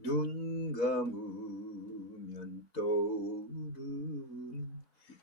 눈 감으면 떠오르는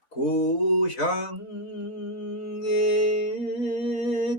고향의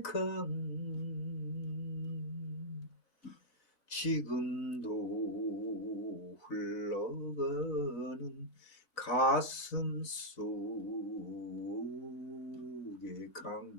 강 지금도 흘러가는 가슴 속의 강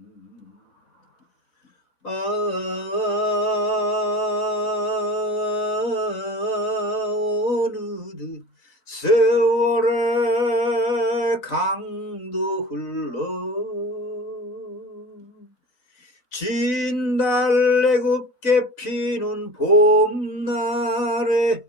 어느덧 세월의 강도 흘러 진달래 곱게 피는 봄날에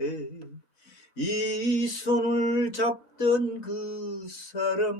이 손을 잡던 그 사람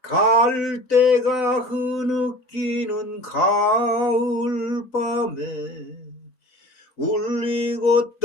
갈대가 흐느끼는 가을밤에 울리고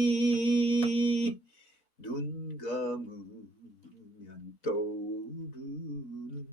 떠나가더니 눈 감으면 떠오르는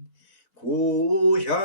고향의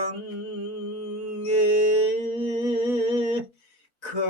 강.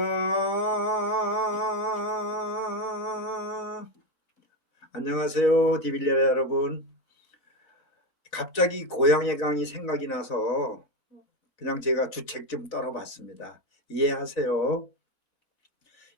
안녕하세요, 디빌리아 여러분. 갑자기 고향의 강이 생각이 나서 그냥 제가 주책 좀 떨어봤습니다. 이해하세요.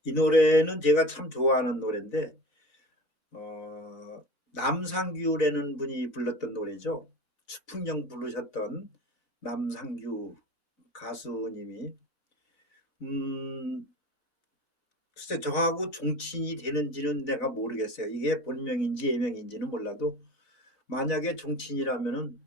이 노래는 제가 참 좋아하는 노래인데 남상규라는 분이 불렀던 노래죠. 추풍령 부르셨던 남상규 가수님이 글쎄 저하고 종친이 되는지는 내가 모르겠어요. 이게 본명인지 예명인지는 몰라도 만약에 종친이라면은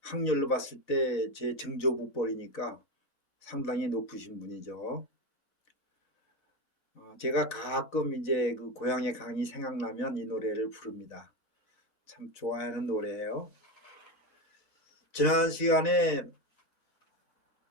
확률로 봤을 때 제 증조부뻘이니까 상당히 높으신 분이죠. 제가 가끔 이제 그 고향의 강이 생각나면 이 노래를 부릅니다. 참 좋아하는 노래예요. 지난 시간에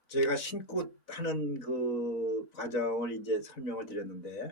제가 신굿 하는 그 과정을 이제 설명을 드렸는데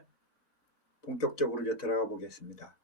본격적으로 이제 들어가 보겠습니다.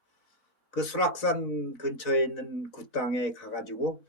그 수락산 근처에 있는 굿당에 가가지고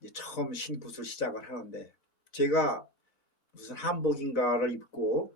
이제 처음 신굿을 시작을 하는데 제가 무슨 한복인가를 입고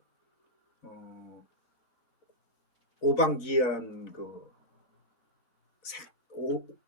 오방기한 그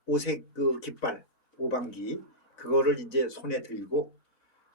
오색 그 깃발 오방기 그거를 이제 손에 들고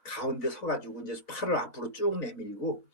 가운데 서가지고 이제 팔을 앞으로 쭉 내밀고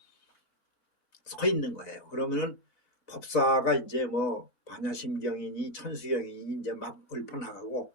서 있는 거예요. 그러면은 법사가 이제 뭐 반야심경이니 천수경이니 이제 막 읊어나가고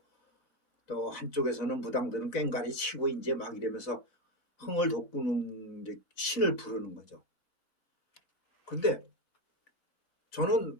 또 한쪽에서는 무당들은 꽹과리 치고 이제 막 이러면서 흥을 돋구는 이제 신을 부르는 거죠. 근데 저는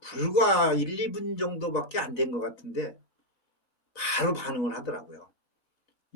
불과 1, 2분 정도밖에 안 된 것 같은데 바로 반응을 하더라고요.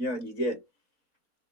야, 이게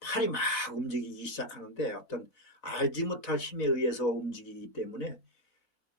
팔이 막 움직이기 시작하는데 어떤 알지 못할 힘에 의해서 움직이기 때문에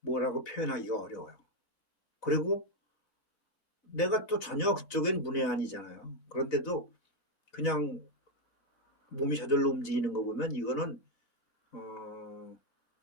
뭐라고 표현하기가 어려워요. 그리고 내가 또 전혀 그쪽엔 문외한이잖아요. 그런데도 그냥 몸이 저절로 움직이는 거 보면 이거는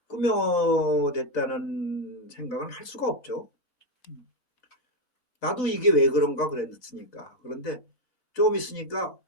꾸며댔다는 생각은 할 수가 없죠. 나도 이게 왜 그런가 그랬으니까. 그런데 조금 있으니까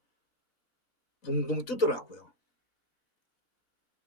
붕붕 뜨더라고요.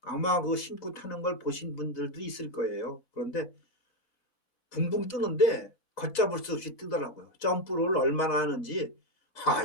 아마 그 신고 타는 걸 보신 분들도 있을 거예요. 그런데 붕붕 뜨는데 걷잡을 수 없이 뜨더라고요. 점프를 얼마나 하는지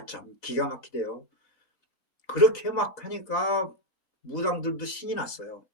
참 기가 막히대요. 그렇게 막 하니까 무당들도 신이 났어요.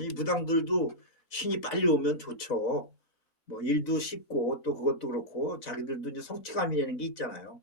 이 무당들도 신이 빨리 오면 좋죠. 뭐 일도 쉽고 또 그것도 그렇고 자기들도 이제 성취감이라는 게 있잖아요.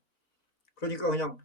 그러니까 그냥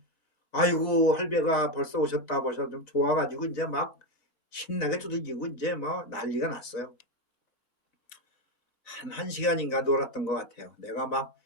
아이고 할배가 벌써 오셨다 벌써 좀 좋아가지고 이제 막 신나게 두들기고 이제 뭐 난리가 났어요. 한 시간인가 놀았던 것 같아요. 내가 막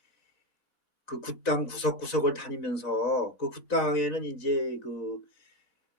그 굿당 구석구석을 다니면서 그 굿당에는 이제 그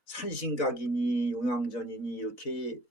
산신각이니 용왕전이니 이렇게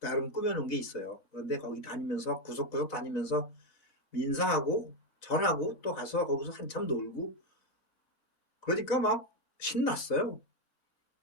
나름 꾸며놓은 게 있어요. 그런데 거기 다니면서 구석구석 다니면서 인사하고 전하고 또 가서 거기서 한참 놀고 그러니까 막 신났어요.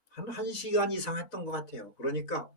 한 1시간 이상 했던 것 같아요. 그러니까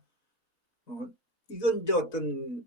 어, 이건 이제 어떤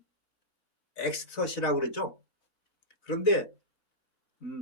엑스터시라고 그랬죠. 그런데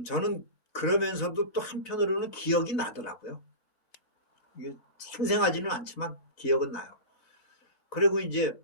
저는 그러면서도 또 한편으로는 기억이 나더라고요. 이게 생생하지는 않지만 기억은 나요. 그리고 이제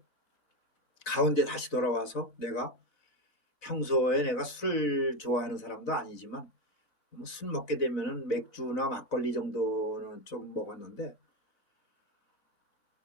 가운데 다시 돌아와서 내가 평소에 내가 술을 좋아하는 사람도 아니지만 뭐술 먹게 되면은 맥주나 막걸리 정도는 좀 먹었는데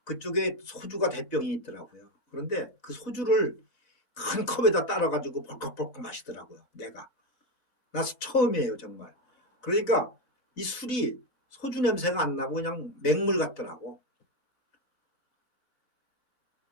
그쪽에 소주가 대병이 있더라고요. 그런데 그 소주를 큰 컵에다 따라가지고 벌컥벌컥 마시더라고요. 내가. 나 처음이에요, 정말. 그러니까 이 술이 소주 냄새가 안 나고 그냥 맹물 같더라고.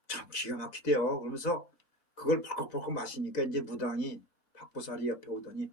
참 기가 막히대요. 그러면서 그걸 벌컥벌컥 마시니까 이제 무당이 박보살이 옆에 오더니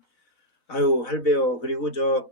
아유 할배요. 그리고 저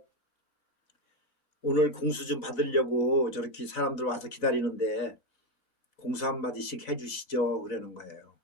오늘 공수 좀 받으려고 저렇게 사람들 와서 기다리는데 공수 한마디씩 해주시죠. 그러는 거예요.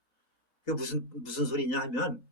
그게 무슨 소리냐 하면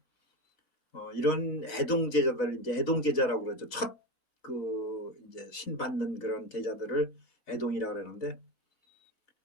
이런 애동 제자들 이제 애동 제자라고 그러죠. 첫 그 이제 신 받는 그런 제자들을 애동이라고 그러는데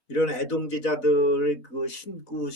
이런 애동 제자들을 그 신고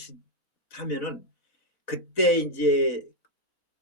하면은 그때 이제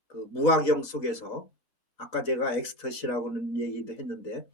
그 무화경 속에서 아까 제가 엑스터시라고는 얘기도 했는데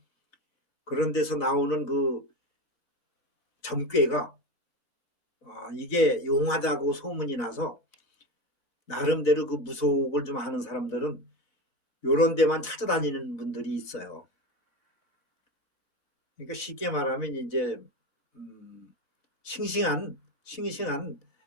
그런 데서 나오는 그 점괘가 이게 용하다고 소문이 나서 나름대로 그 무속을 좀 아는 사람들은 요런 데만 찾아다니는 분들이 있어요. 그러니까 쉽게 말하면 이제 싱싱한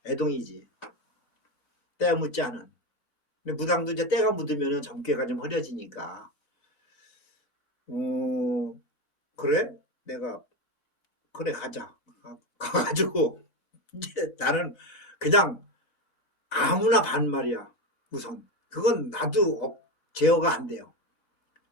애동이지. 때가 묻지 않은. 근데 무당도 이제 때가 묻으면 점괘가 좀 흐려지니까 어 그래? 내가 그래 가자. 가가지고 이제 나는 그냥 아무나 반말이야. 우선 그건 나도 제어가 안 돼요.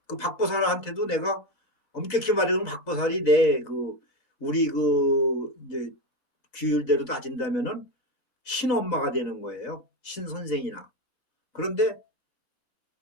그 박보살한테도 내가 엄격히 말하면 박보살이 내 그 우리 그 이제 규율대로 따진다면은 신엄마가 되는 거예요. 신선생이나. 그런데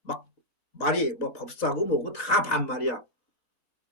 막 말이 뭐 법사고 뭐고 다 반말이야.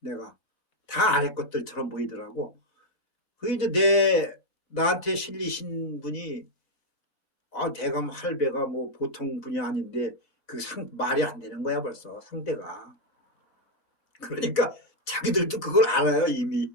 내가 다 아래 것들처럼 보이더라고. 그게 이제 나한테 실리신 분이 대감 할배가 뭐 보통 분이 아닌데 그 말이 안 되는 거야 벌써 상대가. 그러니까 자기들도 그걸 알아요 이미.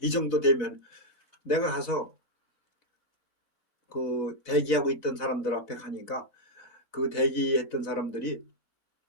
이 정도 되면 내가 가서 그 대기하고 있던 사람들 앞에 가니까 그 대기했던 사람들이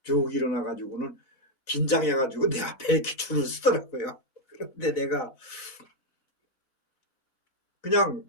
쭉 일어나가지고는 긴장해가지고 내 앞에 이렇게 줄을 서더라고요. 그런데 내가 그냥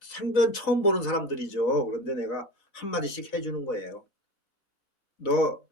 생전 처음 보는 사람들이죠. 그런데 내가 한마디씩 해주는 거예요. 너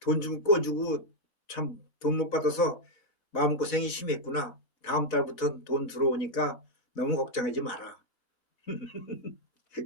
돈 좀 꿔주고 참 돈 못 받아서 마음고생이 심했구나. 다음 달부터 돈 들어오니까 너무 걱정하지 마라.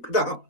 그 다음,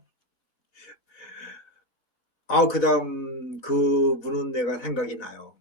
그 다음 그분은 내가 생각이 나요.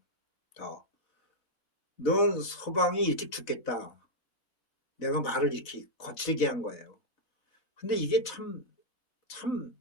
넌 서방이 일찍 죽겠다. 내가 말을 이렇게 거칠게 한 거예요. 근데 이게 참, 참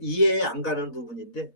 이해 안 가는 부분인데,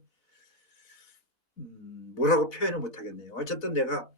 뭐라고 표현을 못 하겠네요. 어쨌든 내가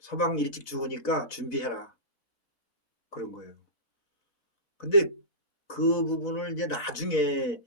서방 일찍 죽으니까 준비해라. 그런 거예요. 근데 그 부분을 이제 나중에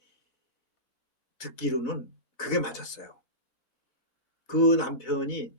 듣기로는 그게 맞았어요. 그 남편이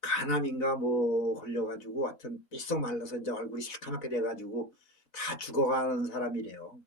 간암인가 뭐 걸려가지고 하여튼 삐썩 말라서 이제 얼굴이 새카맣게 돼가지고 다 죽어가는 사람이래요.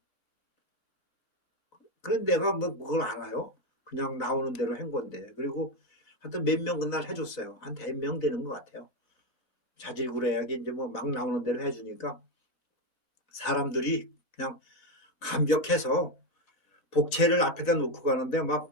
그런데 내가 뭐 그걸 알아요? 그냥 나오는 대로 한 건데. 그리고 하여튼 몇 명 그날 해줬어요. 한 100명 되는 것 같아요. 자질구레하게 이제 뭐 막 나오는 대로 해주니까 사람들이 그냥 감격해서 복채를 앞에다 놓고 가는데 막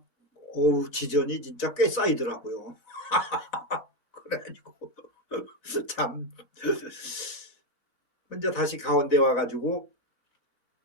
어우 지전이 진짜 꽤 쌓이더라고요. 그래가지고 참 혼자 다시 가운데 와가지고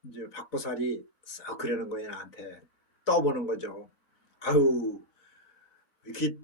이제 박보살이 썩 그러는 거예요 나한테 떠보는 거죠. 아유 이렇게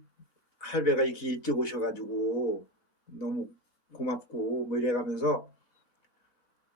할배가 이렇게 일찍 오셔가지고 너무 고맙고 뭐 이래가면서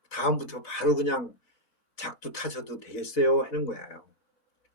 다음부터 바로 그냥 작두 타셔도 되겠어요 하는 거예요.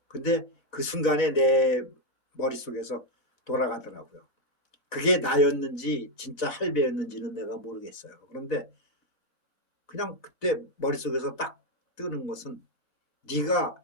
근데 그 순간에 내 머릿속에서 돌아가더라고요. 그게 나였는지 진짜 할배였는지는 내가 모르겠어요. 그런데 그냥 그때 머릿속에서 딱 뜨는 것은 네가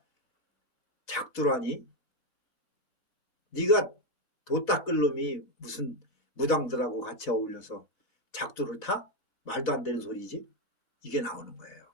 작두라니 네가 도 닦을 놈이 무슨 무당들하고 같이 어울려서 작두를 타? 말도 안 되는 소리지? 이게 나오는 거예요.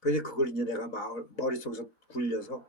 그래서 그걸 이제 내가 머릿속에서 굴려서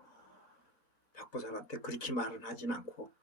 박보살한테 그렇게 말은 하진 않고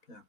그냥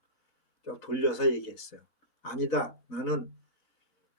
좀 돌려서 얘기했어요. 아니다. 나는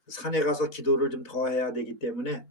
산에 가서 기도를 좀 더 해야 되기 때문에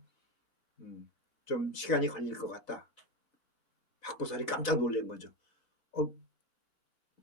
좀 시간이 걸릴 것 같다. 박보살이 깜짝 놀란 거죠. 어,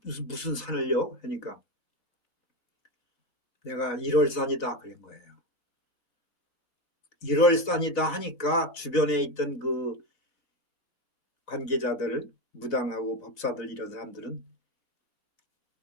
무슨 산을요? 하니까 내가 1월산이다 그런 거예요. 1월산이다 하니까 주변에 있던 그 관계자들, 무당하고 법사들 이런 사람들은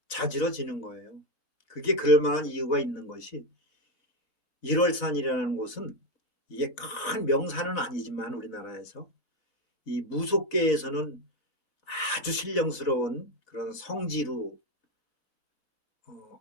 자지러지는 거예요. 그게 그럴 만한 이유가 있는 것이 1월산이라는 곳은 이게 큰 명산은 아니지만 우리나라에서 이 무속계에서는 아주 신령스러운 그런 성지로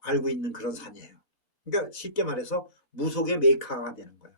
알고 있는 그런 산이에요. 그러니까 쉽게 말해서 무속의 메카가 되는 거야.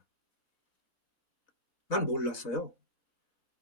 난 몰랐어요.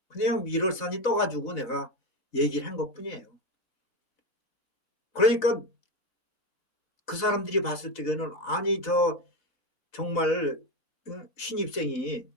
그냥 1월산이 떠가지고 내가 얘기를 한 것뿐이에요. 그러니까 그 사람들이 봤을 적에는 아니 저 정말 신입생이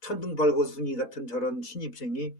천둥발고순이 같은 저런 신입생이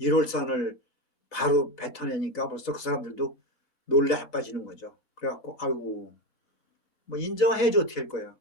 1월산을 바로 뱉어내니까 벌써 그 사람들도 놀래 핫빠지는 거죠. 그래갖고 아이고 뭐 인정해줘 어떻게 할 거야.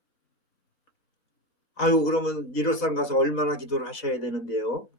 아유 그러면 1월산 가서 얼마나 기도를 하셔야 되는데요.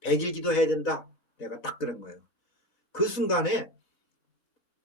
100일 기도해야 된다. 내가 딱 그런 거예요. 그 순간에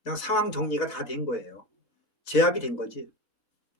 그냥 상황 정리가 다 된 거예요. 제압이 된 거지.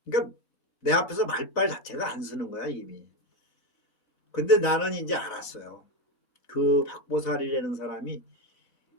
그러니까 내 앞에서 말빨 자체가 안 쓰는 거야 이미. 근데 나는 이제 알았어요. 그 박보살이라는 사람이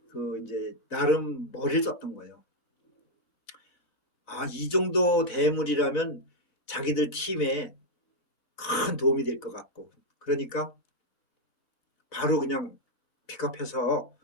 그 이제 나름 머리를 썼던 거예요. 아, 이 정도 대물이라면 자기들 팀에 큰 도움이 될 것 같고. 그러니까 바로 그냥 픽업해서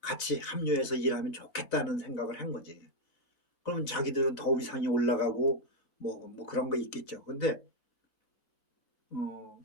같이 합류해서 일하면 좋겠다는 생각을 한 거지. 그럼 자기들은 더 위상이 올라가고 뭐 그런 거 있겠죠. 근데 어,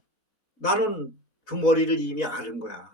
나는 그 머리를 이미 앓은 거야.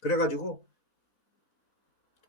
그래가지고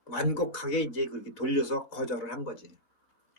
완곡하게 이제 그렇게 돌려서 거절을 한 거지.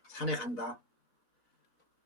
산에 간다.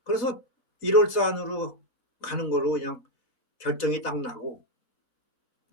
그래서 1월산으로 가는 거로 그냥 결정이 딱 나고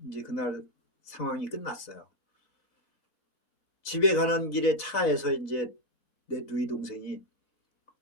이제 그날 상황이 끝났어요. 집에 가는 길에 차에서 이제 내 누이 동생이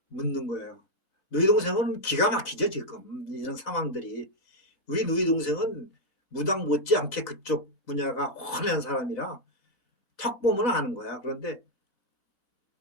묻는 거예요. 누이 동생은 기가 막히죠 지금 이런 상황들이. 우리 누이 동생은 무당 못지않게 그쪽 분야가 훤한 사람이라 턱 보면 아는 거야. 그런데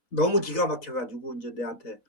너무 기가 막혀가지고 이제 내한테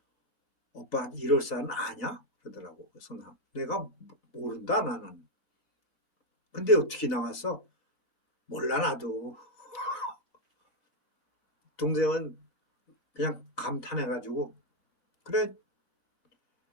오빠 1월산 아냐? 그러더라고. 그래서 내가 모른다 나는. 근데 어떻게 나왔어? 몰라 나도. 동생은 그냥 감탄해가지고 그래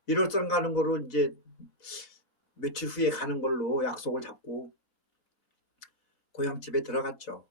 1월산 가는 거로 이제 며칠 후에 가는 걸로 약속을 잡고 고향집에 들어갔죠.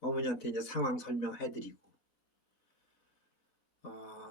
어머니한테 이제 상황 설명해드리고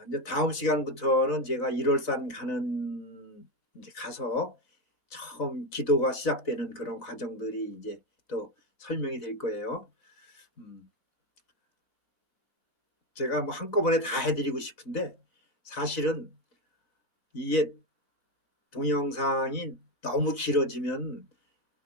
이제 다음 시간부터는 제가 1월산 가는 이제 가서 처음 기도가 시작되는 그런 과정들이 이제 또 설명이 될 거예요. 음, 제가 뭐 한꺼번에 다 해드리고 싶은데 사실은 이게 동영상이 너무 길어지면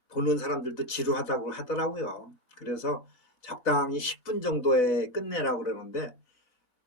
보는 사람들도 지루하다고 하더라고요. 그래서 적당히 10분 정도에 끝내라고 그러는데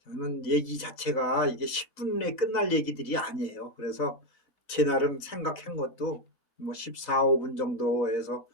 저는 얘기 자체가 이게 10분에 끝날 얘기들이 아니에요. 그래서 제 나름 생각한 것도 뭐 14, 5분 정도에서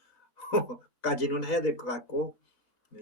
까지는 해야 될 것 같고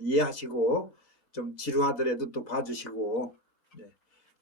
이해하시고 좀 지루하더라도 또 봐주시고 네.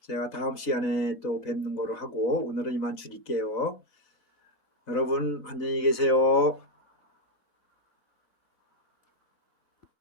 제가 다음 시간에 또 뵙는 거로 하고 오늘은 이만 줄일게요. 여러분 안녕히 계세요.